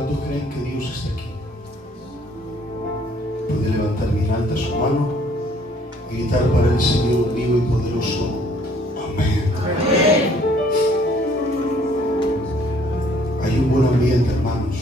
¿Cuántos creen que Dios está aquí? Puede levantar bien alta su mano y gritar para el Señor vivo y poderoso: amén. Amén. Hay un buen ambiente, hermanos.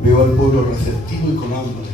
Veo al pueblo receptivo y con hambre.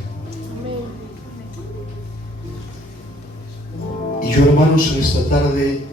Y yo, hermanos, en esta tarde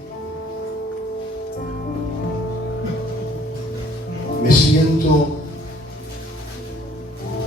me siento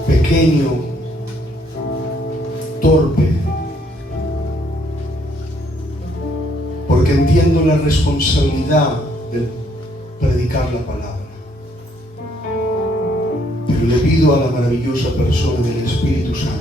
pequeño, torpe, porque entiendo la responsabilidad de predicar la palabra. Pero le pido a la maravillosa persona del Espíritu Santo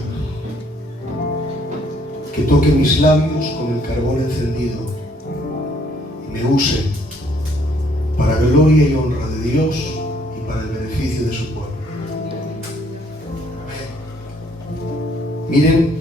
que toque mis labios con el carbón encendido y me use para gloria y honra de Dios y para el beneficio de su pueblo. Miren,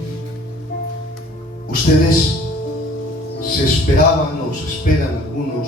ustedes se esperaban o se esperan algunos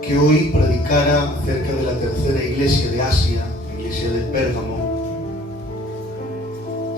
que hoy predicara acerca de la tercera iglesia de Asia, la iglesia de Pérgamo.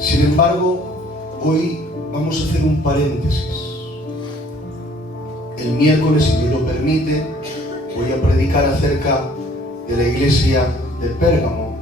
Sin embargo, hoy vamos a hacer un paréntesis. El miércoles, si Dios lo permite, voy a predicar acerca de la iglesia de Pérgamo,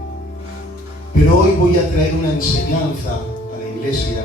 pero hoy voy a traer una enseñanza a la iglesia.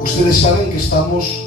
Ustedes saben que estamos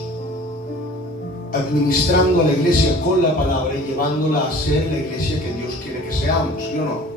administrando a la iglesia con la palabra y llevándola a ser la iglesia que Dios quiere que seamos, ¿sí o no?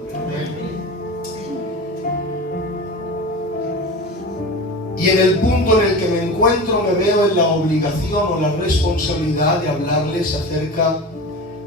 Y en el punto en el que me encuentro me veo en la obligación o la responsabilidad de hablarles acerca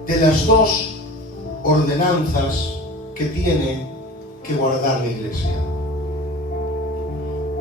de las dos ordenanzas que tiene que guardar la iglesia.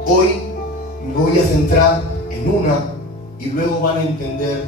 Hoy me voy a centrar en una y luego van a entender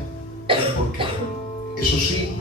el porqué. Eso sí,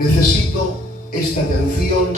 necesito esta atención,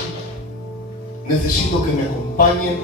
necesito que me acompañen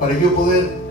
para yo poder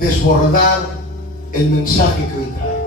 desbordar el mensaje que hoy traigo.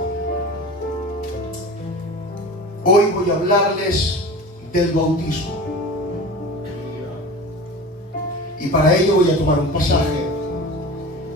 Hoy voy a hablarles del bautismo. Y para ello voy a tomar un pasaje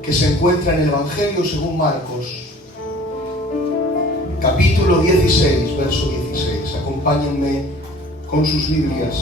que se encuentra en el Evangelio según Marcos, capítulo 16, verso 16. Acompáñenme con sus Biblias.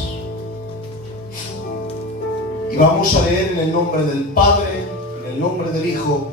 Y vamos a leer en el nombre del Padre, en el nombre del Hijo,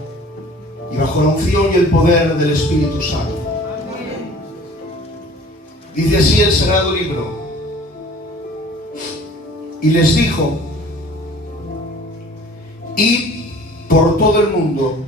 y bajo la unción y el poder del Espíritu Santo. Amén. Dice así el sagrado libro: y les dijo: id por todo el mundo.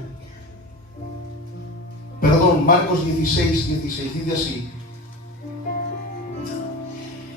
Marcos 16, 16, dice así: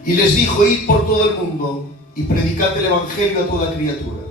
y les dijo: id por todo el mundo y predicad el Evangelio a toda criatura.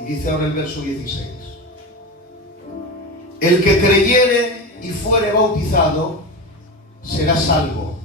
Y dice ahora el verso 16: el que creyere y fuere bautizado será salvo,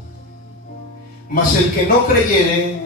mas el que no creyere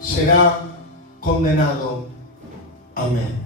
será condenado. Amén.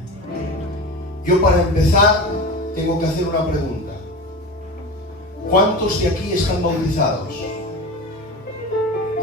Yo, para empezar, tengo que hacer una pregunta. ¿Cuántos de aquí están bautizados?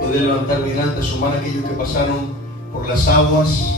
Puede levantar bien alta su mano aquellos que pasaron por las aguas.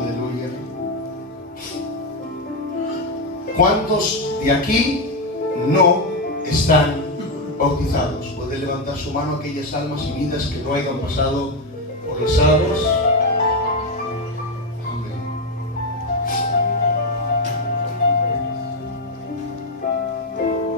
Aleluya. ¿Cuántos de aquí no están bautizados? Puede levantar su mano aquellas almas y vidas que no hayan pasado por las aguas.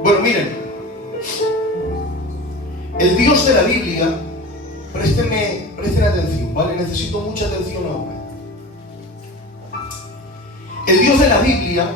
Bueno, miren, el Dios de la Biblia, presten atención, ¿vale? Necesito mucha atención ahora. El Dios de la Biblia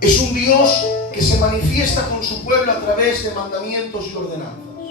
es un Dios que se manifiesta con su pueblo a través de mandamientos y ordenanzas.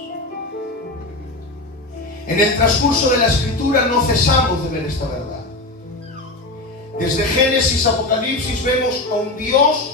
En el transcurso de la Escritura no cesamos de ver esta verdad. Desde Génesis a Apocalipsis vemos a un Dios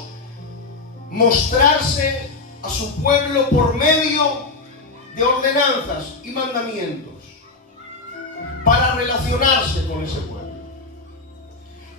mostrarse a su pueblo por medio de ordenanzas y mandamientos para relacionarse con ese pueblo.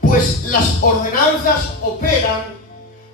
Pues las ordenanzas operan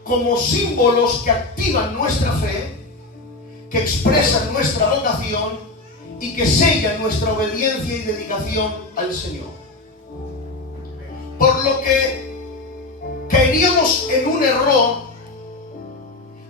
como símbolos que activan nuestra fe, que expresan nuestra vocación y que sellan nuestra obediencia y dedicación al Señor. Por lo que caeríamos en un error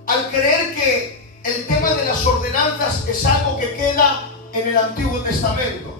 al creer que el tema de las ordenanzas es algo que queda en el Antiguo Testamento.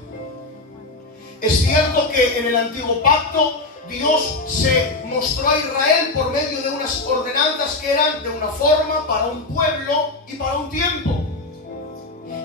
Es cierto que en el Antiguo Pacto Dios se mostró a Israel por medio de unas ordenanzas que eran de una forma para un pueblo y para un tiempo.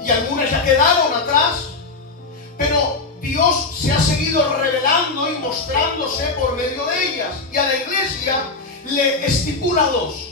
Y algunas ya quedaron atrás, pero Dios se ha seguido revelando y mostrándose por medio de ellas. Y a la iglesia le estipula dos.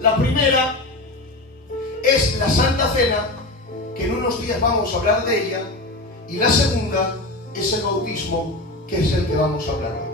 La primera es la Santa Cena, que en unos días vamos a hablar de ella. Y la segunda es el bautismo, que es el que vamos a hablar hoy.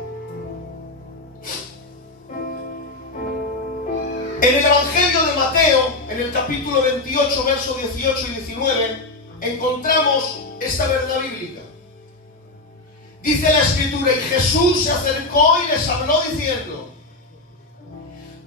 En el Evangelio de Mateo, en el capítulo 28, versos 18 y 19, encontramos esta verdad bíblica. Dice la Escritura: y Jesús se acercó y les habló diciendo: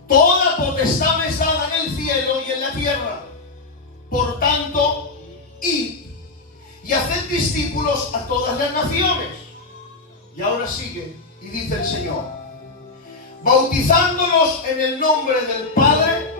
toda potestad me es dada en el cielo y en la tierra. Por tanto, id y haced discípulos a todas las naciones. Y ahora sigue y dice el Señor: bautizándolos en el nombre del Padre.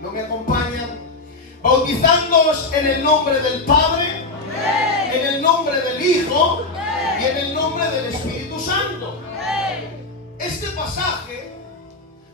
¿No me acompañan? Bautizándolos en el nombre del Padre, en el nombre del Hijo y en el nombre del Espíritu Santo. Este pasaje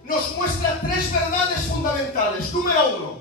nos muestra tres verdades fundamentales. Número uno,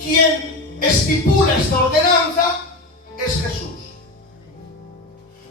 quien estipula esta ordenanza es Jesús.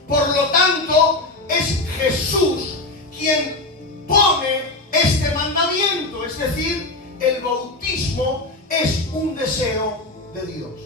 Por lo tanto, es Jesús quien pone este mandamiento, es decir, el bautismo es un deseo de Dios.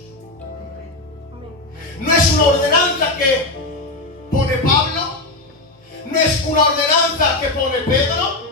No es una ordenanza que pone Pablo, no es una ordenanza que pone Pedro,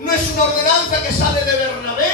no es una ordenanza que sale de Bernabé,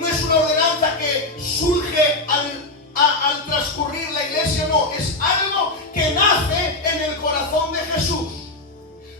no es una ordenanza que surge al transcurrir la iglesia, no, es algo que nace en el corazón de Jesús.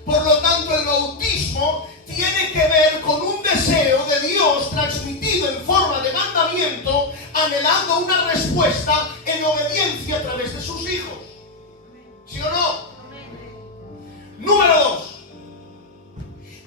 Por lo tanto, el bautismo tiene que ver con un deseo de Dios transmitido en forma de mandamiento, anhelando una respuesta en obediencia a través de sus hijos. ¿Sí o no? Número dos,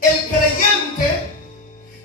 el creyente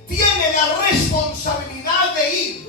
tiene la responsabilidad de ir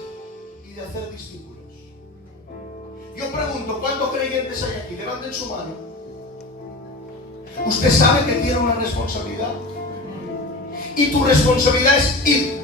y de hacer discípulos. Yo pregunto, ¿cuántos creyentes hay aquí? Levanten su mano. Usted sabe que tiene una responsabilidad. Y tu responsabilidad es ir.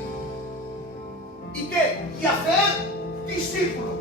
¿Y qué? Y hacer discípulos.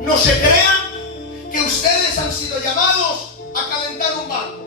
No se crean que ustedes han sido llamados a calentar un barco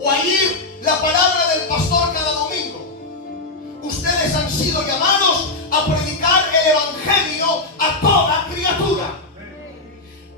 o a ir la palabra del pastor cada domingo. Ustedes han sido llamados a predicar el evangelio a toda criatura.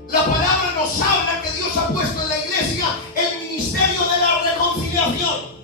La palabra nos habla que Dios ha puesto en la iglesia el ministerio de la reconciliación.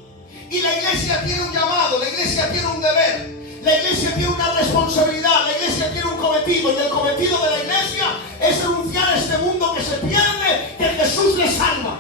Y la iglesia tiene un llamado, la iglesia tiene un deber, la iglesia tiene una responsabilidad, la iglesia tiene un cometido. Y el cometido de la iglesia es anunciar a este mundo que se pierde que Jesús le salva,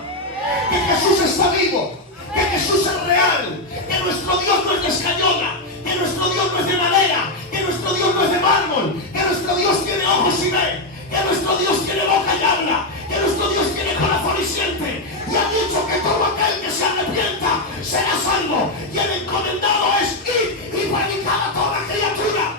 que Jesús está vivo, que Jesús es real, que nuestro Dios no es de escayola, que nuestro Dios no es de madera, que nuestro Dios no es de mármol, que nuestro Dios tiene ojos y ve, que nuestro Dios tiene boca y habla, que nuestro Dios tiene corazón y siente. Y ha dicho que todo aquel que se arrepienta será salvo. Y el encomendado es ir y predicar a toda criatura.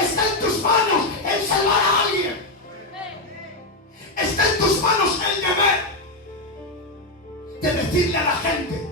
Está en tus manos el salvar a alguien. Está en tus manos el deber de decirle a la gente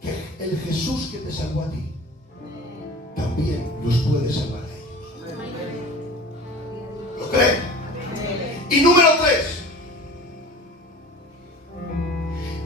que el Jesús que te salvó a ti también los puede salvar a ellos. ¿Lo creen? Y número 3,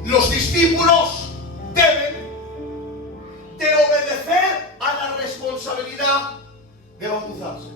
los discípulos deben de obedecer a la responsabilidad de bautizarse.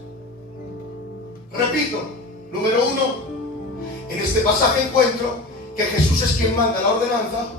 Repito, número 1, en este pasaje encuentro que Jesús es quien manda la ordenanza.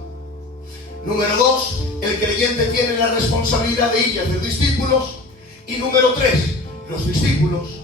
Número 2, el creyente tiene la responsabilidad de ir y hacer discípulos. Y número 3, los discípulos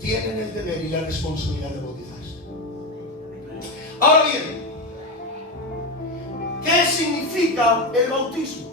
tienen el deber y la responsabilidad de bautizarse. Ahora bien, ¿qué significa el bautismo?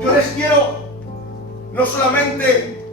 Yo les quiero no solamente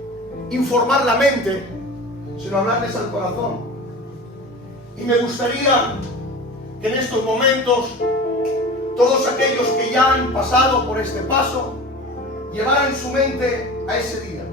informar la mente, sino hablarles al corazón. Y me gustaría que en estos momentos todos aquellos que ya han pasado por este paso llevaran su mente a ese día.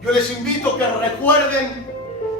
Yo les invito a que recuerden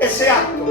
ese acto.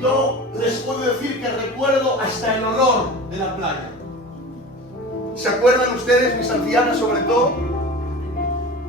Yo les puedo decir que recuerdo hasta el olor de la playa. ¿Se acuerdan ustedes, mis ancianas sobre todo?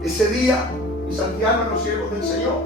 Ese día, mis ancianos, los siervos del Señor.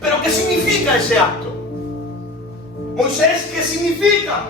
¿Pero qué significa ese acto? Moisés, ¿qué significa?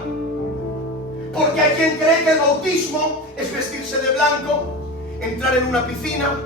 Porque hay quien cree que el bautismo es vestirse de blanco, entrar en una piscina,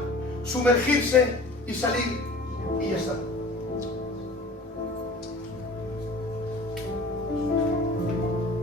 sumergirse y salir, y ya está.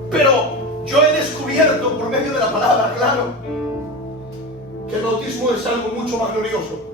Pero yo he descubierto por medio de la palabra, claro, que el bautismo es algo mucho más glorioso.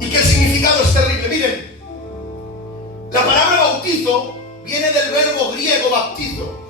Y que el significado es terrible. Miren, la palabra bautizo viene del verbo griego baptizo.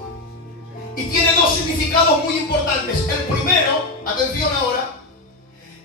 Y tiene dos significados muy importantes. El primero, atención ahora,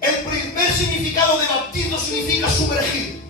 el primer significado de bautizo significa sumergir.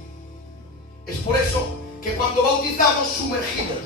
Es por eso que cuando bautizamos sumergimos.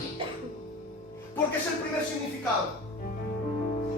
Porque es el primer significado.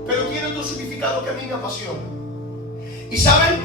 Pero tiene otro significado que a mí me apasiona. ¿Y saben?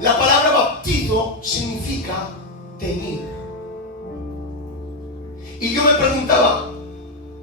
La palabra bautizo significa teñir. Y yo me preguntaba,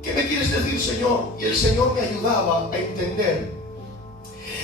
¿qué me quieres decir, Señor? Y el Señor me ayudaba a entender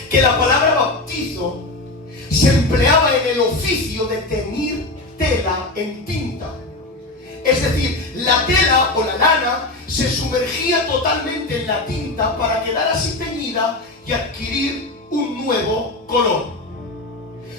que la palabra bautizo se empleaba en el oficio de teñir tela en tinta. Es decir, la tela o la lana se sumergía totalmente en la tinta para quedar así teñida y adquirir un nuevo color.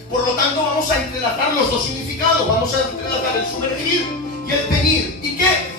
Por lo tanto, vamos a entrelazar los dos significados. Vamos a entrelazar el sumergir y el teñir.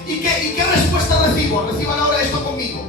¿Y qué respuesta recibo? Reciban ahora esto conmigo.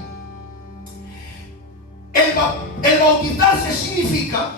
El bautizarse significa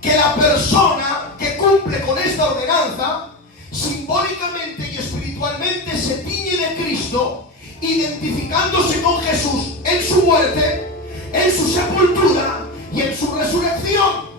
que la persona que cumple con esta ordenanza, simbólicamente y espiritualmente se tiñe de Cristo, identificándose con Jesús en su muerte, en su sepultura y en su resurrección.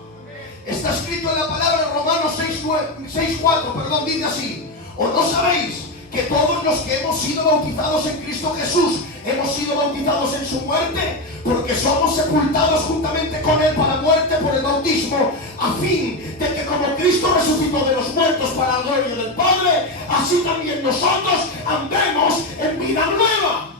Está escrito en la palabra Romanos 6:4, dice así: ¿o no sabéis que todos los que hemos sido bautizados en Cristo Jesús hemos sido bautizados en su muerte? Porque somos sepultados juntamente con Él para muerte por el bautismo, a fin de que como Cristo resucitó de los muertos para la gloria del Padre, así también nosotros andemos en vida nueva.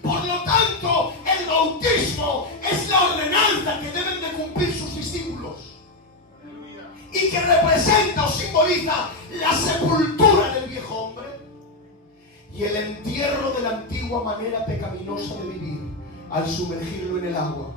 Por lo tanto, el bautismo es la ordenanza que deben de cumplir sus discípulos y que representa o simboliza la sepultura del viejo hombre y el entierro de la antigua manera pecaminosa de vivir al sumergirlo en el agua,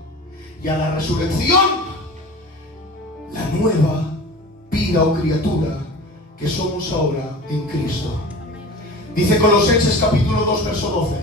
y a la resurrección, la nueva vida o criatura que somos ahora en Cristo. Dice Colosenses capítulo 2 verso 12: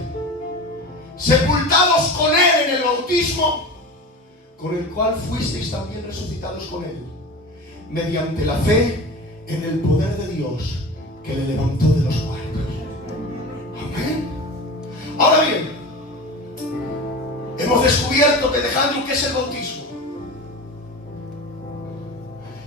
sepultados con Él en el bautismo, con el cual fuisteis también resucitados con Él, mediante la fe en el poder de Dios que le levantó de los muertos. Amén. Ahora bien, hemos descubierto que dejando que es el bautismo,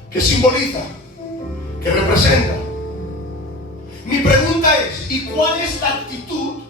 que simboliza, que representa. Mi pregunta es: ¿y cuál es la actitud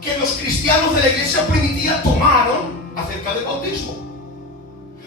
que los cristianos de la iglesia primitiva tomaron acerca del bautismo?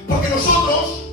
Porque nosotros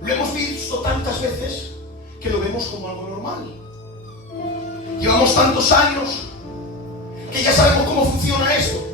lo hemos visto tantas veces que lo vemos como algo normal. Llevamos tantos años que ya sabemos cómo funciona esto.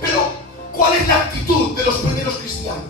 Pero, ¿cuál es la actitud de los primeros cristianos?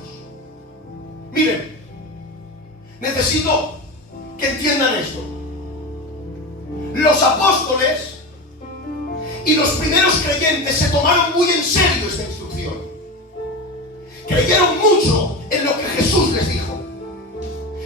Miren, necesito que entiendan esto. Los apóstoles y los primeros creyentes se tomaron muy en serio esta instrucción. Creyeron mucho en lo que Jesús les dijo.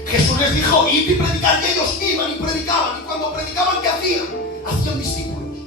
Jesús les dijo: id y predicad, y ellos iban y predicaban. Y cuando predicaban, ¿qué hacían? Hacían discípulos.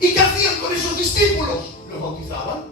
¿Y qué hacían con esos discípulos? Los bautizaban.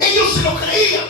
Ellos se lo creían.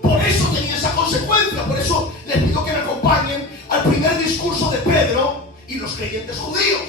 Por eso tenía esa consecuencia. Por eso les pido que me acompañen al primer discurso de Pedro y los creyentes judíos,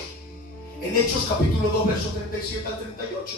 en Hechos capítulo 2 versos 37 al 38.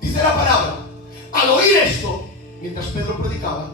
Dice la palabra, al oír esto, mientras Pedro predicaba,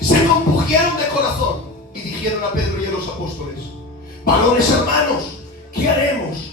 se compugieron de corazón y dijeron a Pedro y a los apóstoles: varones hermanos, ¿qué haremos?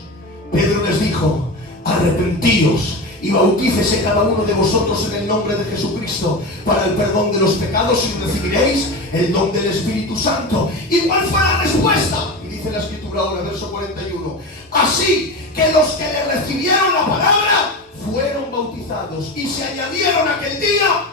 Pedro les dijo: arrepentíos y bautícese cada uno de vosotros en el nombre de Jesucristo para el perdón de los pecados y recibiréis el don del Espíritu Santo. ¿Y cuál fue la respuesta? Y dice la Escritura ahora, verso 41. Así que los que le recibieron la palabra fueron bautizados y se añadieron aquel día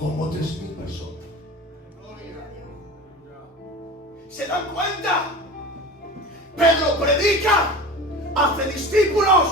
como 3,000 personas. ¿Se dan cuenta? Pedro predica, hace discípulos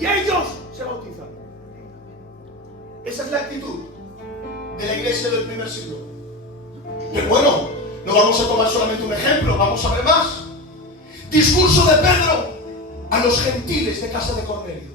y ellos se bautizan. Esa es la actitud de la iglesia del primer siglo. Pero bueno, no vamos a tomar solamente un ejemplo, vamos a ver más. Discurso de Pedro a los gentiles de casa de Cornelio.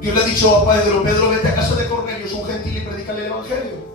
Dios le ha dicho a Pedro: Pedro, vete a casa de Cornelio, es un gentil, y predícale el evangelio.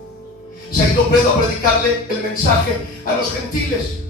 Se ha ido Pedro a predicarle el mensaje a los gentiles.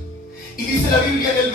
Y dice la Biblia en el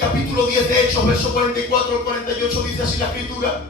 capítulo 10 de Hechos, verso 44 al 48, dice así la Escritura: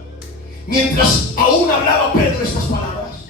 mientras aún hablaba Pedro estas palabras,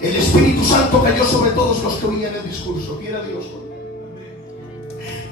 el Espíritu Santo cayó sobre todos los que oían el discurso. Quiera Dios,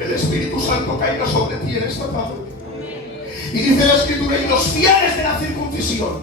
el Espíritu Santo caiga sobre ti en esta tarde. Y dice la Escritura: y los fieles de la circuncisión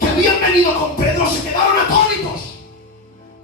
que habían venido con Pedro se quedaron atónitos,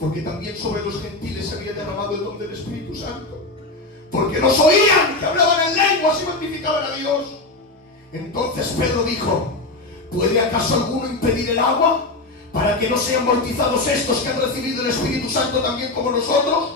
porque también sobre los gentiles se había derramado el don del Espíritu Santo, porque los oían que hablaban en lenguas y magnificaban a Dios. Entonces Pedro dijo: ¿puede acaso alguno impedir el agua para que no sean bautizados estos que han recibido el Espíritu Santo también como nosotros?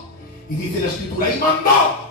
Y dice la Escritura: y mandó a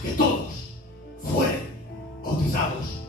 que todos fueran bautizados.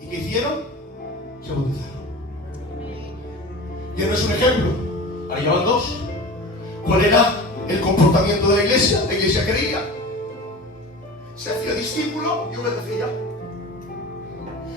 ¿Y qué hicieron? Se bautizaron. Y no es un ejemplo, ahí ya van dos. ¿Cuál era el comportamiento de la iglesia? La iglesia creía, se hacía discípulo y obedecía.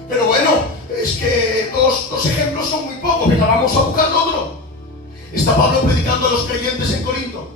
Pero bueno, es que dos ejemplos son muy pocos. Venga, vamos a buscar otro. Está Pablo predicando a los creyentes en Corinto,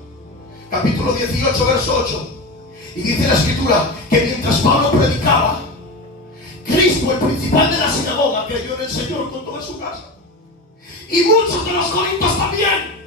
capítulo 18, verso 8. Y dice la Escritura que mientras Pablo predicaba, Cristo, el principal de la sinagoga, creyó en el Señor con toda su casa. Y muchos de los corintios también.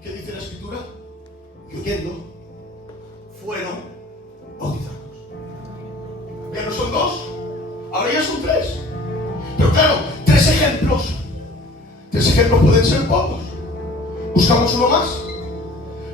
¿Qué dice la Escritura? Y oyendo, fueron bautizados. Ya no son dos, ahora ya son tres. Pero claro, tres ejemplos pueden ser pocos. Buscamos uno más.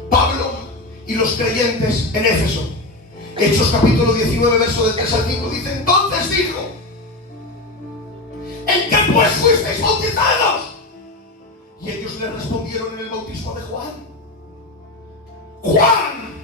Pablo y los creyentes en Éfeso. Hechos capítulo 19, verso del 3 al 5, dice: entonces dijo: ¿en qué pues fuisteis bautizados? Y ellos le respondieron: en el bautismo de Juan. Juan,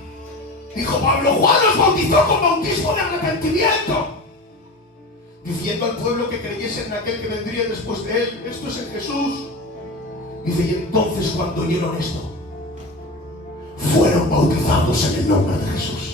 dijo Pablo, Juan los bautizó con bautismo de arrepentimiento, diciendo al pueblo que creyese en aquel que vendría después de él, esto es en Jesús. Dice: y entonces cuando oyeron esto, fueron bautizados en el nombre de Jesús.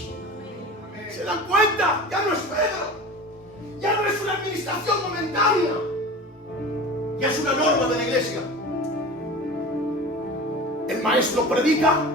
¿Se dan cuenta? Ya no es Pedro, ya no es una administración momentánea, ya es una norma de la iglesia. El maestro predica,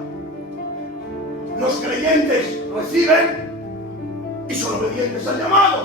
los creyentes reciben y son obedientes al llamado.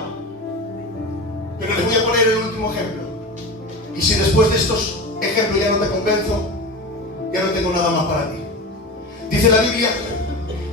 Pero les voy a poner el último ejemplo. Y si después de estos ejemplos ya no te convenzo, ya no tengo nada más para ti. Dice la Biblia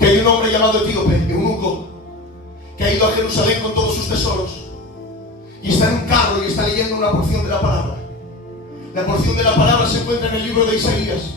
que hay un hombre llamado Etíope, eunuco, que ha ido a Jerusalén con todos sus tesoros y está en un carro y está leyendo una porción de la palabra. La porción de la palabra se encuentra en el libro de Isaías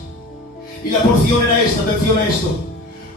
y la porción era esta, atención a esto: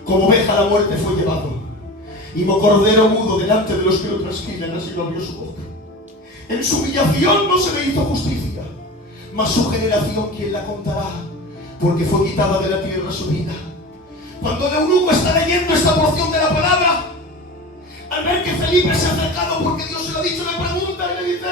como oveja a la muerte fue llevado, y como cordero mudo delante de los que lo trasquilan, así lo abrió su boca. En su humillación no se le hizo justicia, mas su generación, ¿quién la contará? Porque fue quitada de la tierra su vida. Cuando el eunuco está leyendo esta porción de la palabra, al ver que Felipe se ha acercado porque Dios se lo ha dicho, le pregunta y le dice: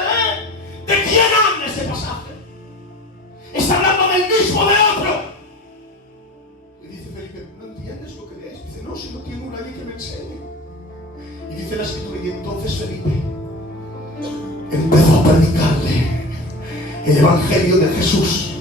¿de quién habla ese pasaje? Está hablando del mismo de otro. Y dice Felipe: ¿no entiendes lo que lees? Dice: no, si no tengo nadie que me enseñe. Y dice la Escritura: y entonces Felipe empezó a predicarle el evangelio de Jesús.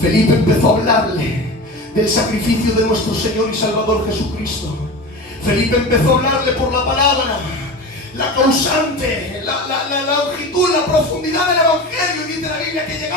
Felipe empezó a hablarle del sacrificio de nuestro Señor y Salvador Jesucristo. Felipe empezó a hablarle por la palabra, la causante, la longitud, la profundidad del evangelio. Y dice la Biblia que llegaba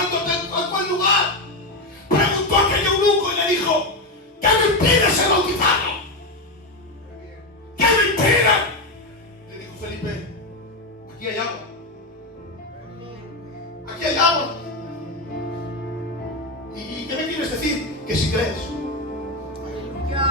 es decir, que si crees,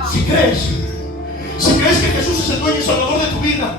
si crees que Jesús es el dueño y salvador de tu vida,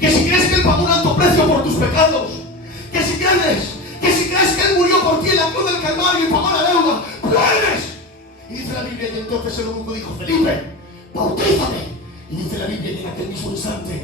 que si crees que Él pagó un alto precio por tus pecados, que si crees que Él murió por ti en la cruz del Calvario y pagó la deuda, puedes. Y dice la Biblia, y entonces el eunuco dijo: Felipe, bautízame. Y dice la Biblia que en aquel mismo instante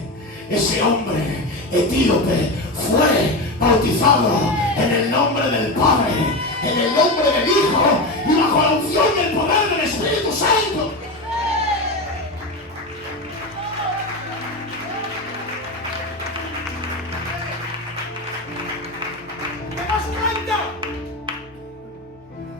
ese hombre etíope fue bautizado en el nombre del Padre, en el nombre del Hijo y bajo la unción y el poder del Espíritu Santo. ¿Te das cuenta?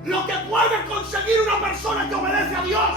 Lo que puede conseguir una persona que obedece a Dios,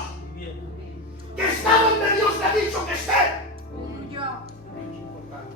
que está donde Dios le ha dicho que esté.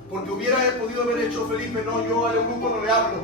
Porque hubiera podido haber hecho Felipe: no, yo al eunuco no le hablo.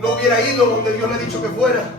No hubiera ido donde Dios le ha dicho que fuera.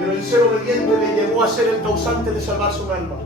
Pero el ser obediente le llevó a ser el causante de salvarse un alma.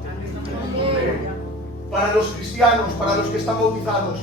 Para los cristianos, para los que están bautizados,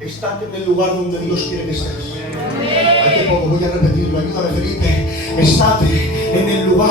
estate en el lugar donde Dios quiere que estés. Ay, qué poco, voy a repetirlo, ayúdame Felipe. Estate en el lugar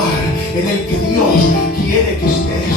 en el que Dios quiere que estés.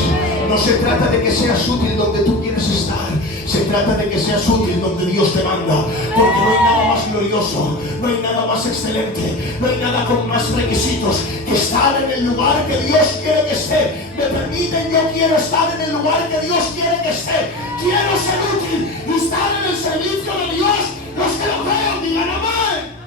No se trata de que seas útil donde tú quieres estar, se trata de que seas útil donde Dios te manda. Porque no hay nada más glorioso, no hay nada más excelente, no hay nada con más requisitos que estar en el lugar que Dios quiere que esté. Me permiten, yo quiero estar en el lugar que Dios quiere que esté. Quiero ser útil y estar en el servicio de Dios. Los que lo vean digan amén.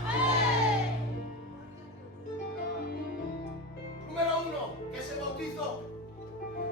Número 1, que ese bautizo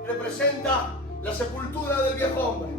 representa la sepultura del viejo hombre.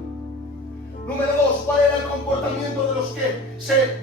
Número 2, ¿cuál era el comportamiento de los que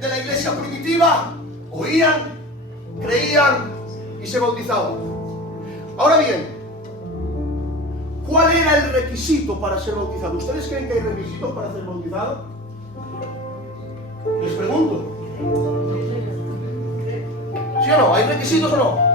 de la iglesia primitiva? Oían, creían y se bautizaban. Ahora bien, ¿cuál era el requisito para ser bautizado? ¿Ustedes creen que hay requisitos para ser bautizado? Les pregunto. ¿Sí o no? ¿Hay requisitos o no?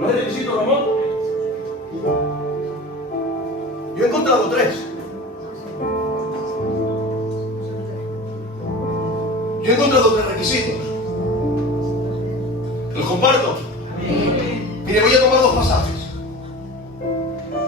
¿No hay requisitos, Ramón? Yo he encontrado 3. Yo he encontrado 3 requisitos. ¿Los comparto? Mire, voy a tomar 2 pasajes.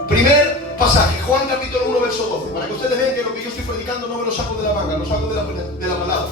Primer pasaje, Juan capítulo 1, verso 12. Para que ustedes vean que lo que yo estoy predicando no me lo saco de la manga, lo saco de la palabra.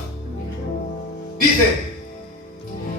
Dice: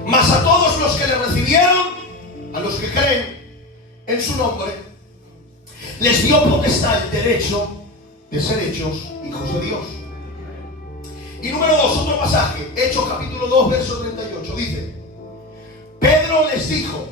mas a todos los que le recibieron, a los que creen en su nombre, les dio potestad, el derecho de ser hechos hijos de Dios. Y número 2, otro pasaje, Hechos capítulo 2, verso 38. Dice: Pedro les dijo: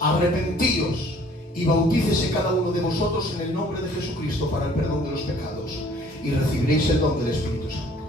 arrepentíos y bautícese cada uno de vosotros en el nombre de Jesucristo para el perdón de los pecados, y recibiréis el don del Espíritu Santo.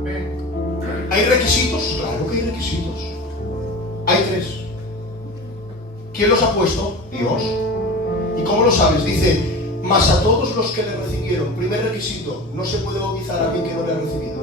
Amén. ¿Hay requisitos? Claro que hay requisitos. Hay 3. ¿Quién los ha puesto? Dios. ¿Y cómo lo sabes? Dice: mas a todos los que le recibieron. Primer requisito: no se puede bautizar a alguien que no le ha recibido.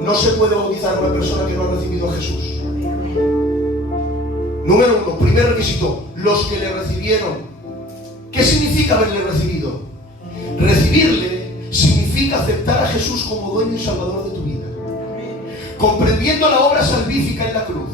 No se puede bautizar a una persona que no ha recibido a Jesús. Número 1, primer requisito: los que le recibieron. ¿Qué significa haberle recibido? Recibirle significa aceptar a Jesús como dueño y salvador de tu vida, comprendiendo la obra salvífica en la cruz,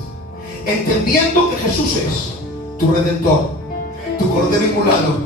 entendiendo que Jesús es tu Redentor, tu Cordero inmolado,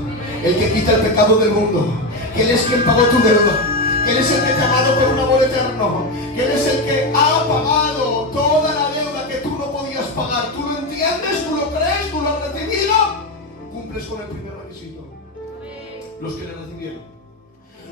el que quita el pecado del mundo, que Él es quien pagó tu deuda, que Él es el que te ha amado por un amor eterno, que Él es el que ha pagado toda la deuda que tú no podías pagar. ¿Tú lo entiendes? ¿Tú lo crees? ¿Tú lo has recibido? Cumples con el primer requisito. Los que le recibieron.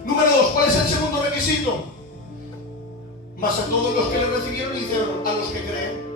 Número 2, ¿cuál es el segundo requisito? Mas a todos los que le recibieron, y hicieron a los que creen.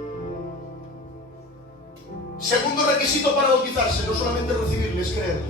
Segundo requisito para bautizarse: no solamente recibirle, es creerle.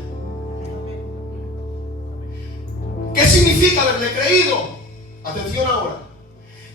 ¿Qué significa haberle creído? Atención ahora.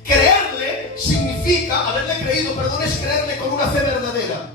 Creerle significa, haberle creído, perdón, es creerle con una fe verdadera,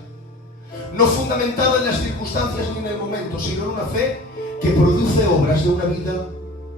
no fundamentada en las circunstancias ni en el momento, sino en una fe que produce obras de una vida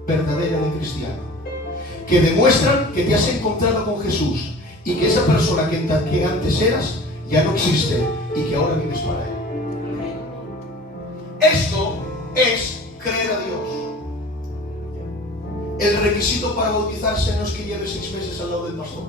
verdadera de cristiano, que demuestran que te has encontrado con Jesús y que esa persona que antes eras ya no existe y que ahora vives para Él. Esto es creer a Dios. El requisito para bautizarse no es que lleves 6 meses al lado del pastor.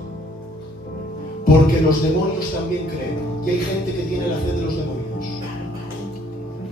Porque los demonios también creen. Y hay gente que tiene la fe de los demonios.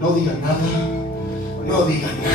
No digan nada. No digan nada.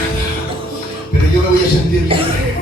Pero yo me voy a sentir libre.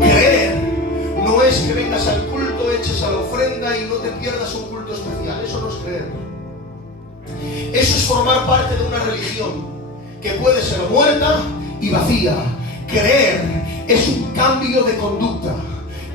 Creer no es que vengas al culto, eches a la ofrenda y no te pierdas un culto especial. Eso no es creer. Eso es formar parte de una religión que puede ser muerta y vacía. Creer es un cambio de conducta.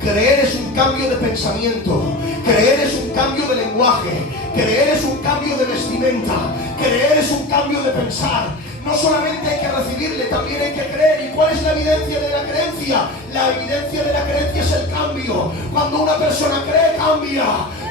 Creer es un cambio de pensamiento. Creer es un cambio de lenguaje. Creer es un cambio de vestimenta. Creer es un cambio de pensar. No solamente hay que recibirle, también hay que creer. ¿Y cuál es la evidencia de la creencia? La evidencia de la creencia es el cambio. Cuando una persona cree, cambia.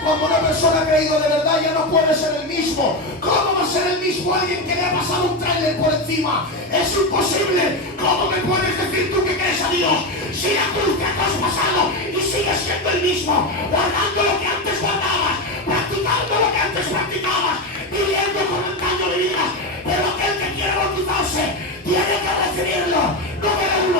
Cuando una persona ha creído de verdad, ya no puede ser el mismo. ¿Cómo va a ser el mismo alguien que le ha pasado un tráiler por encima? Es imposible. ¿Cómo me puedes decir tú que crees a Dios si la cruz que has pasado y sigues siendo el mismo? Guardando lo que antes guardabas, practicando lo que antes practicabas, viviendo con el cambio de vida. Pero aquel que quiere bautizarse tiene que recibirlo. Número uno,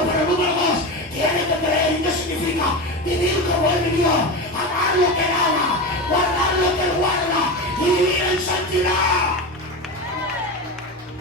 pero número dos, tiene que creer. ¿Y qué significa? Vivir como Él vivió, amar lo que Él ama, guardar lo que Él guarda y vivir en santidad.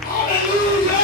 ¡Aleluya!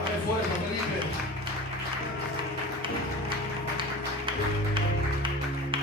Dale fuerza, Felipe.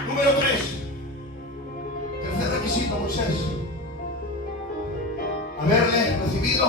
Número 3. Tercer requisito, Moisés. Haberle recibido,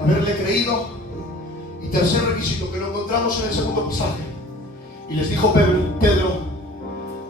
haberle creído. Y tercer requisito, que lo encontramos en el segundo pasaje. Y les dijo Pedro,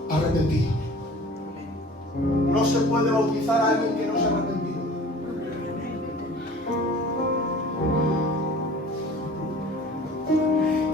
arrepentido. No se puede bautizar a alguien que no se ha arrepentido.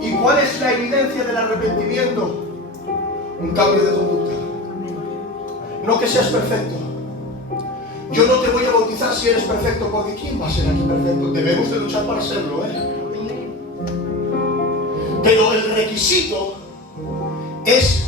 ¿Y cuál es la evidencia del arrepentimiento? Un cambio de conducta. No que seas perfecto. Yo no te voy a bautizar si eres perfecto, porque ¿quién va a ser aquí perfecto? Debemos de luchar para serlo, Pero el requisito es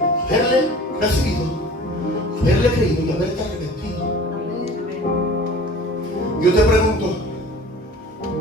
haberle recibido, haberle creído y haberte arrepentido. Yo te pregunto,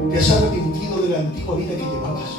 ¿te has arrepentido de la antigua vida que llevabas?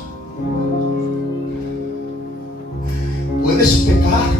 ¿Puedes pecar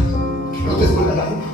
que no te duele el alma?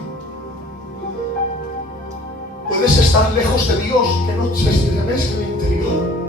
¿Puedes estar lejos de Dios que no se estremezca en el interior?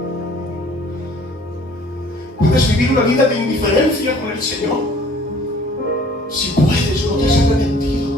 ¿Puedes vivir una vida de indiferencia con el Señor? Si puedes, no te has arrepentido.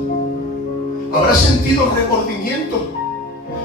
Habrás sentido remordimiento,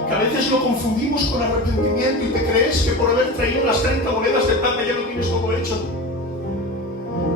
que a veces lo confundimos con arrepentimiento y te crees que por haber traído las 30 monedas de plata ya lo tienes todo hecho.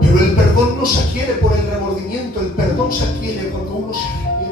Pero el perdón no se adquiere por el remordimiento, el perdón se adquiere cuando uno se arrepiente.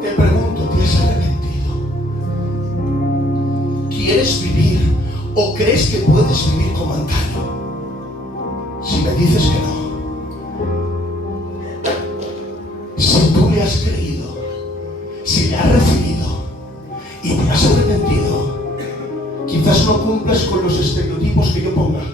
Te pregunto, ¿te has arrepentido? ¿Quieres vivir o crees que puedes vivir como antaño? Si me dices que no, si tú le has creído, si le has recibido y te has arrepentido, quizás no cumplas con los estereotipos que yo ponga,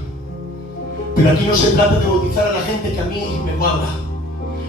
pero aquí no se trata de bautizar a la gente que a mí me cuadra.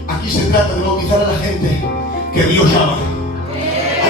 Aquí se trata de bautizar a la gente que Dios llama.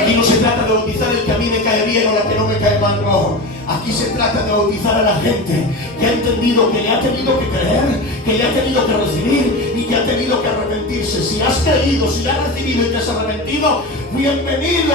Aquí no se trata de bautizar el que a mí me cae bien o la que no me cae mal, no. Aquí se trata de bautizar a la gente que ha entendido que le ha tenido que creer, que le ha tenido que recibir y que ha tenido que arrepentirse. Si has creído, si le has recibido y te has arrepentido, bienvenido,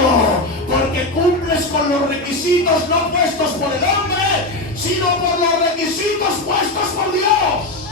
porque cumples con los requisitos no puestos por el hombre, sino por los requisitos puestos por Dios.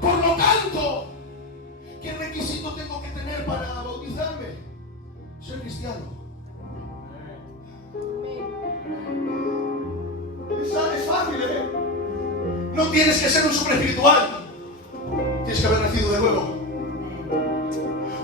Por lo tanto, ¿qué requisito tengo que tener para bautizarme? Ser cristiano. Es fácil, No tienes que ser un super espiritual. Tienes que haber nacido de nuevo.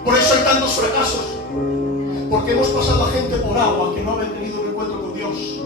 Por eso hay tantos fracasos. Porque hemos pasado a gente por agua que no ha tenido un encuentro con Dios.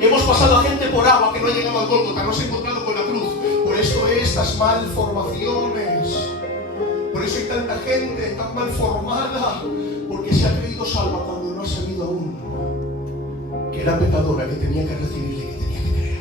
Hemos pasado a gente por agua que no ha llegado al Gólgota, no se ha encontrado con la cruz. Por eso estas malformaciones. Por eso hay tanta gente tan mal formada. Porque se ha creído salva cuando no ha sabido aún que era pecadora, que tenía que recibirle, que tenía que creer.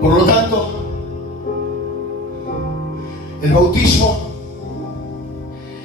Por lo tanto, el bautismo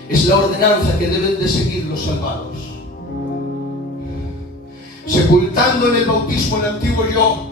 es la ordenanza que deben de seguir los salvados. Sepultando en el bautismo el antiguo yo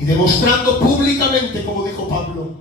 y demostrando públicamente, como dijo Pablo,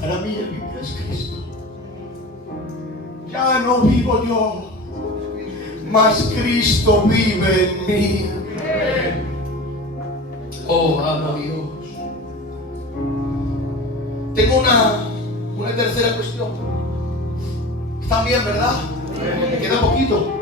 para mí el vivir es Cristo. Ya no vivo yo, mas Cristo vive en mí. Oh, amo a Dios. Tengo una tercera cuestión. ¿Están bien, verdad? Me queda poquito,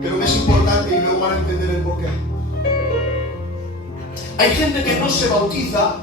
pero me es importante y luego van a entender el porqué. Hay gente que no se bautiza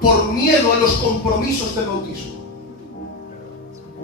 por miedo a los compromisos del bautismo.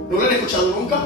¿No lo han escuchado nunca?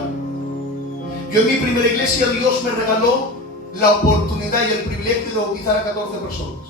Yo en mi primera iglesia, Dios me regaló la oportunidad y el privilegio de bautizar a 14 personas.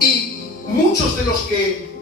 Y muchos de los que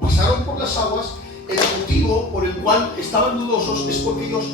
pasaron por las aguas, el motivo por el cual estaban dudosos es porque ellos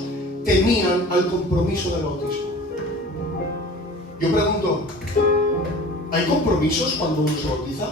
temían al compromiso del bautismo. Yo pregunto, ¿hay compromisos cuando uno se bautiza?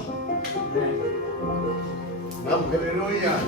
Una mujer heroica.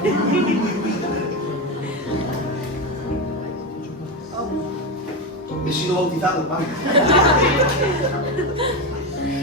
Me he sido bautizado, hermano.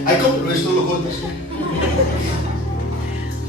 ¿Hay compromisos? Esto lo cortas.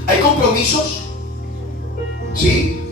¿Hay compromisos? ¿Sí?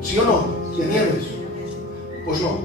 ¿Sí o no? ¿De Nieves? Pues no.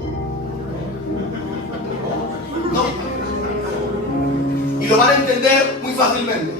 No. Y lo van a entender muy fácilmente.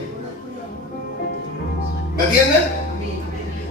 ¿Me entienden?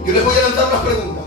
Yo les voy a lanzar unas preguntas.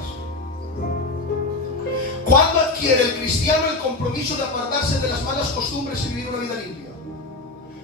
¿Cuándo adquiere el cristiano el compromiso de apartarse de las malas costumbres y vivir una vida limpia?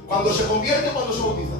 ¿Cuando se convierte o cuando se bautiza?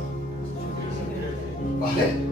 ¿Vale?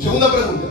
Segunda pregunta.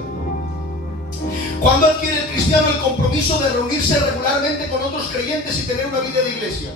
¿Cuándo adquiere el cristiano el compromiso de reunirse regularmente con otros creyentes y tener una vida de iglesia?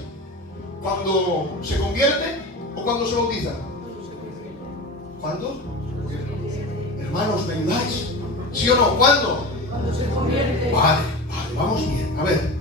¿Cuando se convierte o cuando se bautiza? ¿Cuándo? Hermanos, ¿me ayudáis? ¿Sí o no? ¿Cuándo? Cuando se convierte. Vale, vamos bien. A ver.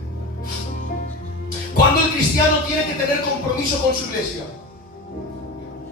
¿Cuándo el cristiano tiene que tener compromiso con su iglesia?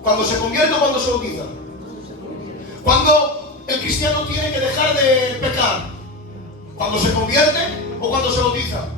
¿Cuando se convierte o cuando se bautiza? ¿Cuándo el cristiano tiene que dejar de pecar? ¿Cuando se convierte o cuando se bautiza?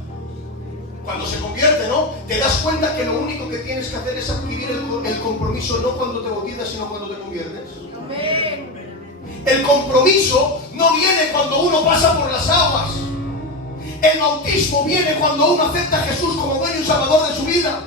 Cuando se convierte, ¿no? Te das cuenta que lo único que tienes que hacer es adquirir el compromiso no cuando te bautizas, sino cuando te conviertes. Amén. El compromiso no viene cuando uno pasa por las aguas. El bautismo viene cuando uno acepta a Jesús como dueño y salvador de su vida.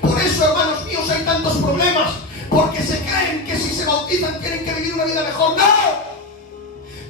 Por eso, hermanos míos, hay tantos problemas. Porque se creen que si se bautizan tienen que vivir una vida mejor. ¡No!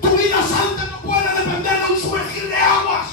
Tu vida santa no puede depender de un sumergir de aguas.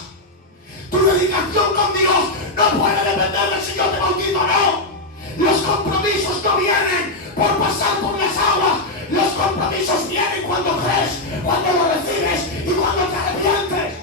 Tu dedicación con Dios no puede depender de si yo te bautizo o no. Los compromisos no vienen por pasar por las aguas. Los compromisos vienen cuando crees, cuando lo recibes y cuando te arrepientes.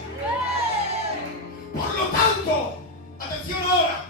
Por lo tanto, atención ahora.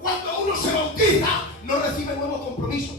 Cuando uno se bautiza, no recibe nuevos compromisos,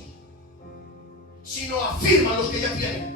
sino afirma los que ya tienen.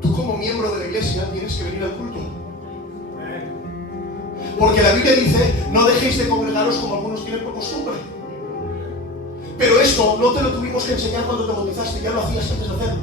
Tú como miembro de la iglesia tienes que venir al culto. Porque la Biblia dice, no dejéis de congregaros como algunos tienen por costumbre. Pero esto no te lo tuvimos que enseñar cuando te bautizaste, ya lo hacías antes de hacerlo.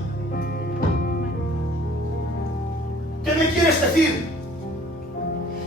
¿Qué me quieres decir?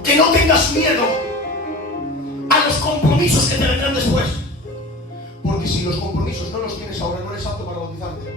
Que no tengas miedo a los compromisos que te vendrán después. Porque si los compromisos no los tienes ahora, no eres apto para bautizarte.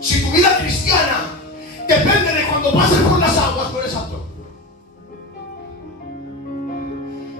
Si tu vida cristiana depende de cuando pases por las aguas, no eres apto.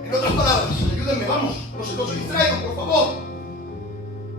En otras palabras, ayúdenme, vamos, no se distraigan, por favor.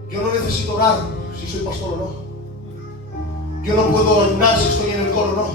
Yo no necesito orar si soy pastor o no. Yo no puedo ayunar si estoy en el coro o no.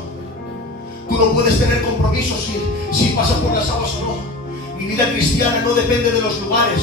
Tú no puedes tener compromisos si pasas por las aguas o no. Mi vida cristiana no depende de los lugares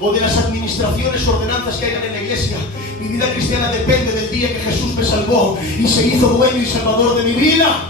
o de las administraciones o ordenanzas que hayan en la iglesia. Mi vida cristiana depende del día que Jesús me salvó y se hizo dueño y salvador de mi vida.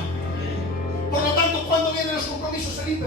Por lo tanto, ¿cuándo vienen los compromisos, Felipe?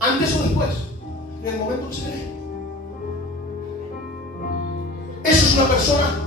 ¿Antes o después? En el momento que se dé. Eso es una persona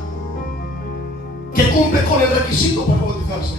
que cumple con el requisito para bautizarse.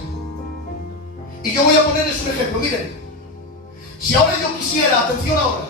Y yo voy a ponerles un ejemplo. Miren, si ahora yo quisiera, atención ahora,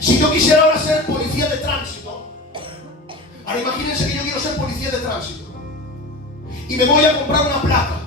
si yo quisiera ahora ser policía de tránsito, ahora imagínense que yo quiero ser policía de tránsito y me voy a comprar una placa,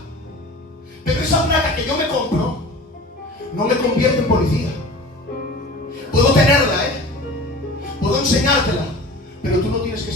pero esa placa que yo me compro no me convierte en policía. Puedo tenerla,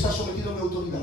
está sometido a mi autoridad.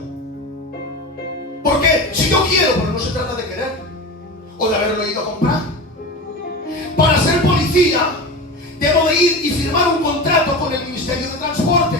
Porque si yo quiero, pero no se trata de querer o de haberlo ido a comprar. Para ser policía debo de ir y firmar un contrato con el Ministerio de Transporte.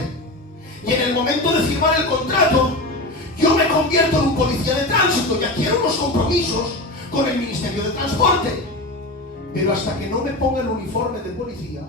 Y en el momento de firmar el contrato, yo me convierto en un policía de tránsito y adquiero unos compromisos con el Ministerio de Transporte. Pero hasta que no me ponga el uniforme de policía,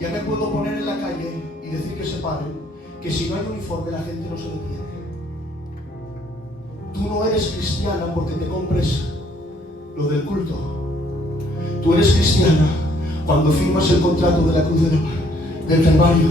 ya me puedo poner en la calle y decir que se paren, que si no hay uniforme la gente no se detiene. Tú no eres cristiana porque te compres lo del culto. Tú eres cristiana cuando firmas el contrato de la cruz del Calvario.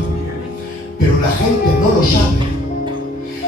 Pero la gente no lo sabe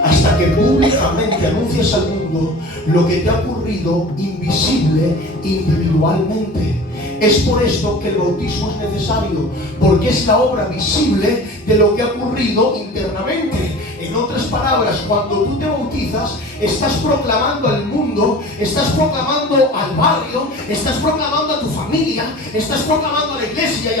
hasta que públicamente anuncias al mundo lo que te ha ocurrido invisible, individualmente. Es por esto que el bautismo es necesario, porque es la obra visible de lo que ha ocurrido internamente. En otras palabras, cuando tú te bautizas, estás proclamando al mundo, estás proclamando al barrio, estás proclamando a tu familia, estás proclamando a la iglesia, y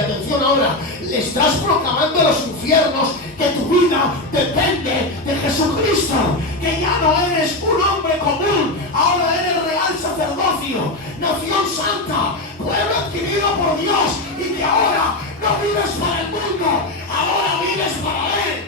atención ahora, le estás proclamando a los infiernos que tu vida depende de Jesucristo, que ya no eres un hombre común, ahora eres real sacerdocio, nación santa, pueblo adquirido por Dios, y que ahora no vives para el mundo, ahora vives para Él.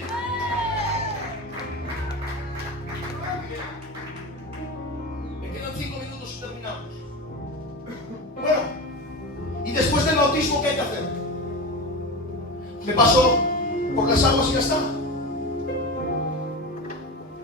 Me quedan 5 minutos y terminamos. Bueno, y después del bautismo, ¿qué hay que hacer? ¿Me paso por las aguas y ya está?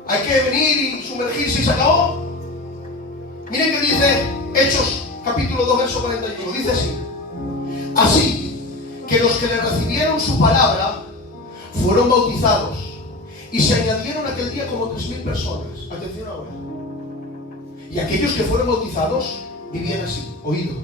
¿Hay que venir y sumergirse y se acabó? Miren que dice Hechos capítulo 2 verso 41, dice así: así que los que le recibieron su palabra fueron bautizados, y se añadieron aquel día como 3.000 personas. Atención ahora. Y aquellos que fueron bautizados vivían así, oído,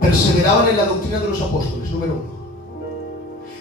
perseveraban en la doctrina de los apóstoles, número 1,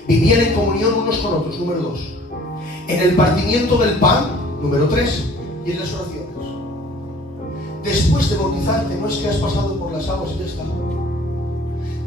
vivían en comunión unos con otros, número 2, en el partimiento del pan, número 3, y en las oraciones. Después de bautizarte, no es que has pasado por las aguas y ya está.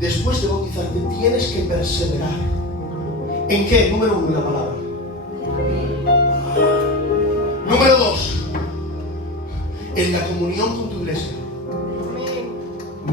Después de bautizarte tienes que perseverar. ¿En qué? Número 1, en la palabra. Número 2, en la comunión con tu iglesia.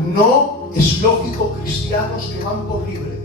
No es lógico cristianos que van por libre.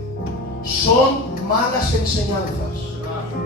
Son malas enseñanzas.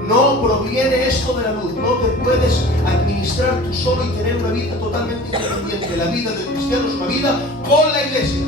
No proviene esto de la luz. No te puedes administrar tú solo y tener una vida totalmente independiente. La vida del cristiano es una vida con la iglesia.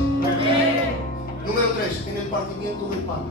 Número 3, en el partimiento del pan.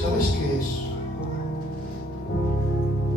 ¿Sabes qué es?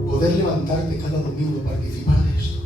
Poder levantarte cada domingo y participar de esto.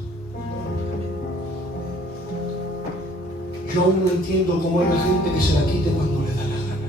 Yo aún no entiendo cómo hay gente que se la quite cuando le da la gana.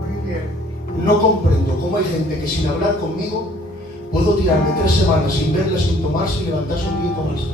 Muy bien. No comprendo cómo hay gente que sin hablar conmigo puedo tirarme 3 semanas sin verla, sin tomarse y levantarse un día y tomarse.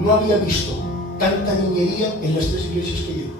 No había visto tanta niñería en las 3 iglesias que llevo.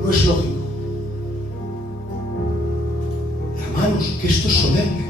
No es lógico. Hermanos, que esto es solemne,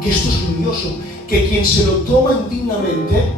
que esto es glorioso, que quien se lo toma indignamente,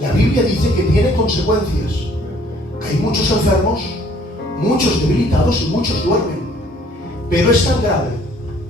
la Biblia dice que tiene consecuencias. Hay muchos enfermos, muchos debilitados y muchos duermen. Pero es tan grave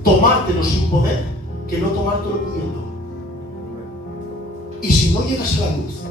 tomártelo sin poder que no tomártelo pudiendo. Y si no llegas a la luz,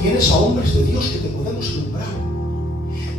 tienes a hombres de Dios que te podemos iluminar.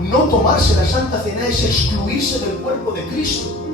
No tomarse la Santa Cena es excluirse del cuerpo de Cristo.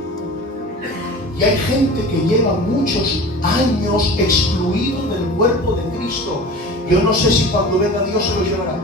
Y hay gente que lleva muchos años excluido del cuerpo de Cristo. Yo no sé si cuando venga Dios se los llevará.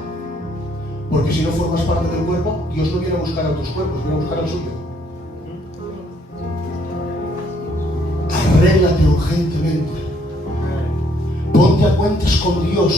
Porque si no formas parte del cuerpo, Dios no viene a buscar a otros cuerpos, viene a buscar al suyo. Arréglate urgentemente. Ponte a cuentas con Dios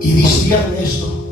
y discierne esto.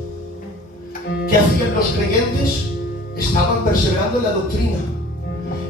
¿Qué hacían los creyentes? Estaban perseverando en la doctrina,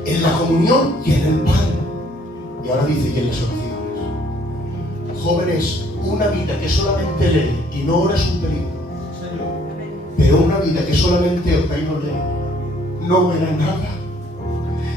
en la comunión y en el pan. Y ahora dice, y en las oraciones. Jóvenes, una vida que solamente lee y no ora es un peligro. Pero una vida que solamente ora y no lee, no verá nada.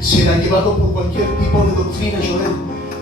Será llevado por cualquier tipo de doctrina. Joel,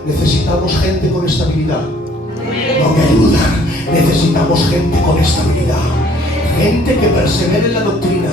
necesitamos gente con estabilidad. No me ayudan. Necesitamos gente con estabilidad. Gente que persevere en la doctrina.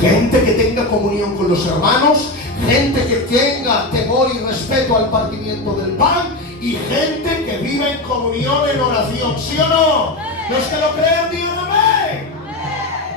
Gente que tenga comunión con los hermanos. gente que tenga temor y respeto al partimiento del pan, y gente que vive en comunión, en oración. ¿Sí o no? Los que lo crean, digan amén.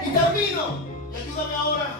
Y termino. Y ayúdame ahora.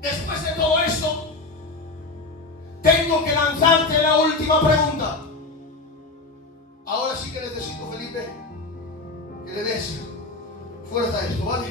Después de todo esto, tengo que lanzarte la última pregunta. Ahora sí que necesito, Felipe, que le des fuerza a esto, ¿vale?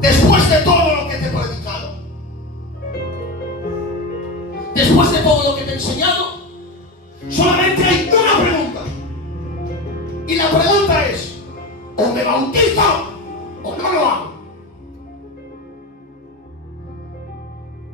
Después de todo lo que te he predicado, después de todo lo que te he enseñado, solamente hay una pregunta. Y la pregunta es: o me bautizo o no lo hago.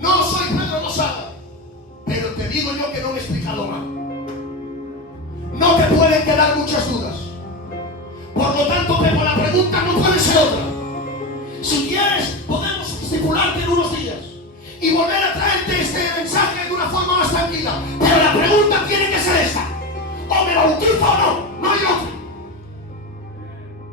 No soy Pedro Losada, pero te digo yo que no me he explicado mal. No te pueden quedar muchas dudas. Por lo tanto, Pepo, la pregunta no puede ser otra. Si quieres, podemos estipularte en unos días y volver a traerte este mensaje de una forma más tranquila. Pero la pregunta tiene que ser esta: o me bautizo o no, no hay otra.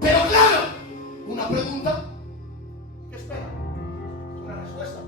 Pero claro, una pregunta que espera una respuesta.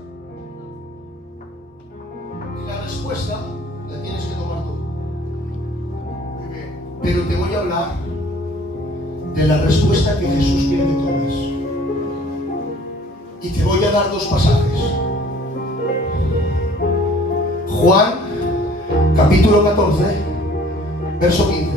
Y la respuesta la tienes que tomar tú. Muy bien. Pero te voy a hablar de la respuesta que Jesús quiere que tomes. Y te voy a dar dos pasajes. Juan, capítulo 14, verso 15.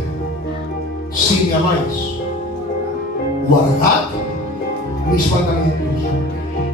Si me amáis, guardad mis mandamientos.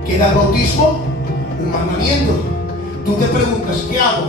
¿Qué era el bautismo? Un mandamiento. Tú te preguntas, ¿qué hago?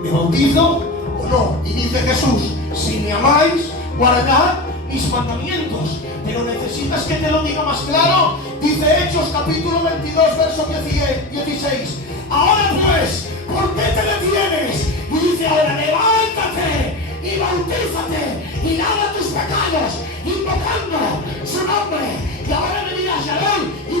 ¿Me bautizo o no? Y dice Jesús: si me amáis, guardad mis mandamientos. Pero necesitas que te lo diga más claro. Dice Hechos capítulo 22, verso 16. Ahora pues, ¿por qué te detienes? Y dice ahora: levántate y bautízate y lava tus pecados, invocando su nombre. Y ahora me dirás: Yaron, ¿y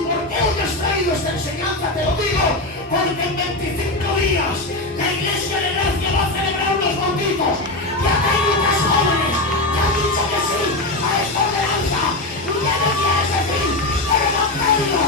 por qué hoy has traído esta enseñanza? Te lo digo porque en 25 días la Iglesia de Gracia va a celebrar unos bautizos. Y acá hay muchos jóvenes que han dicho que sí a esta ordenanza. ¿Y qué me quieres decir? El Evangelio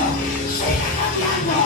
sigue cambiando,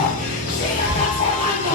sigue transformando,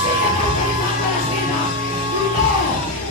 sigue cauterizando las vidas. Y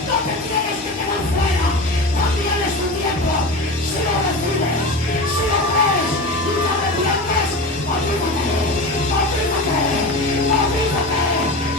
no te tienes que quedar fuera. También es tu tiempo. Si lo recibes, si lo crees y te arrepientes, bautízate, bautízate, bautízate.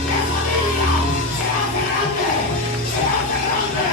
La familia se hace grande, se hace grande,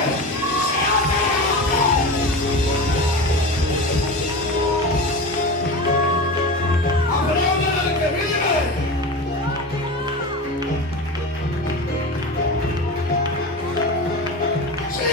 se hace grande. ¡Apláudele al que vive! ¡Sí!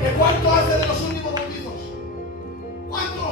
¿De cuánto hace de los últimos bautizos? ¿Cuánto?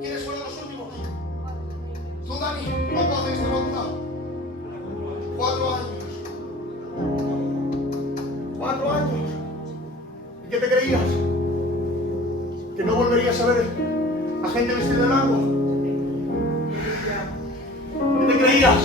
¿Quiénes fueron los últimos? Tú, Dani, ¿cuánto hace que estás bautizado? 4 años. 4 años. ¿Y qué te creías? ¿Que no volverías a ver a gente vestida de blanco? ¿Qué te creías?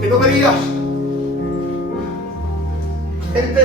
¿Que no verías gente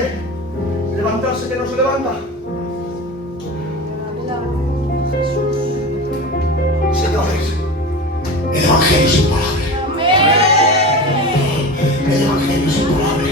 levantarse que no se levanta? Señores, el Evangelio es imparable. El Evangelio es imparable.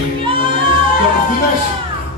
¿Lo recibes?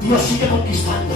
Dios sigue conquistando.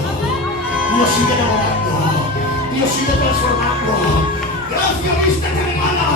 Dios sigue enamorando. Dios sigue transformando. Gracia viste te regala.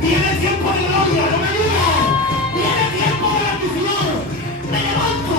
Viene tiempo de gloria, no me digas. Viene tiempo de bendición. Me levanto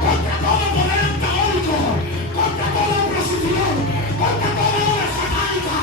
contra todo poder antagónico, contra toda oposición, contra toda obra satánica,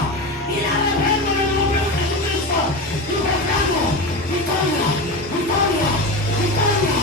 y la reprendo en el nombre de Jesucristo. Y proclamo victoria, victoria, victoria,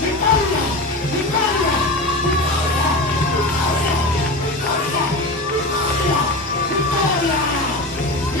victoria, victoria, victoria, victoria, victoria, victoria,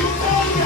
victoria, victoria.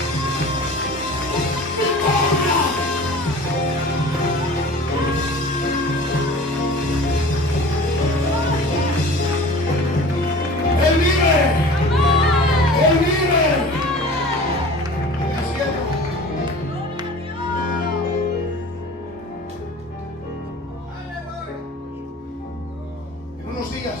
días.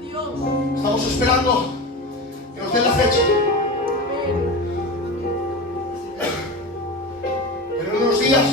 Dios. Estamos esperando que nos den la fecha. Pero en unos días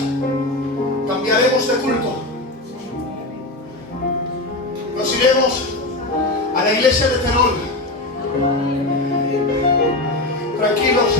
cambiaremos de culto. Nos iremos a la iglesia de Terol. Tranquilos,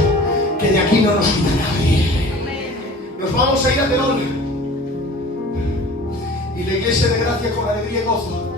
que de aquí no nos quita nadie. Nos vamos a ir a Terol. Y la iglesia de gracia con alegría y gozo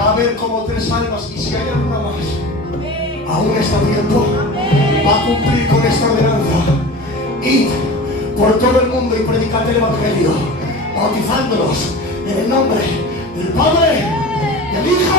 va a ver como 3 almas, y si hay alguna más, aún está a tiempo, va a cumplir con esta ordenanza. Id por todo el mundo y predicad el Evangelio, bautizándolos en el nombre del Padre, del Hijo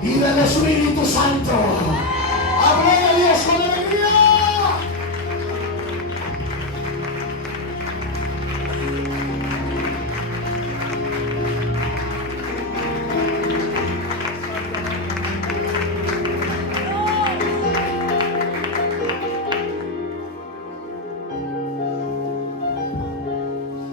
y del Espíritu Santo. ¡Aplauda a Dios con alegría!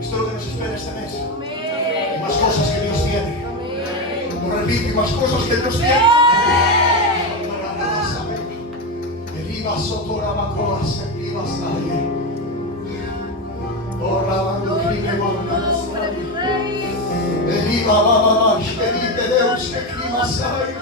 Esto es lo que nos espera este mes. Más cosas que Dios tiene. Como repito, más cosas que Dios tiene. El IVA sotora macoas, el IVA saye. Orando crime el IVA va, que dice Deus, que clima saye.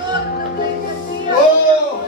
Oh,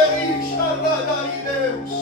Elisha radari Deus.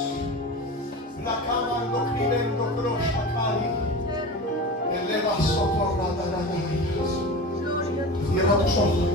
La cama no cribendo grosha cari. Eleva socorrada radarias. Cierra tus ojos.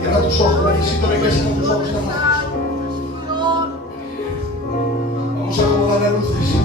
Cierra tus ojos. Necesito la iglesia con tus ojos cerrados. Vamos a acomodar las luces.